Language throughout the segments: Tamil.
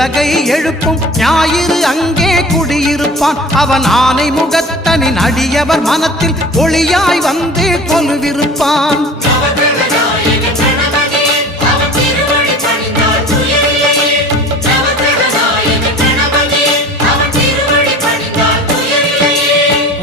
உலகை எழுப்பும் ஞாயிறு அங்கே குடியிருப்பான். அவன் ஆனை முகத்தனின் அடியவர் மனத்தில் ஒளியாய் வந்து கொலுவிருப்பான்.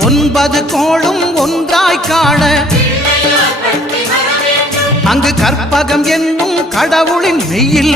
ஒன்பது கோளும் ஒன்றாய் காண அங்கு கற்பகம் என்னும் கடவுளின் மெய்யில்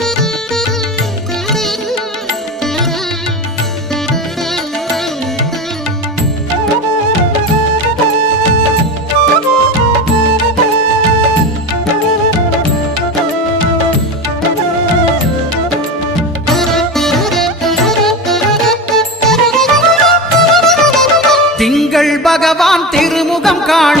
திங்கள் பகவான் திருமுகம் காண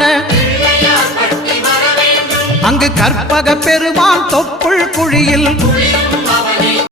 அங்கு கற்பக பெருமான் தொப்புள் குழியில்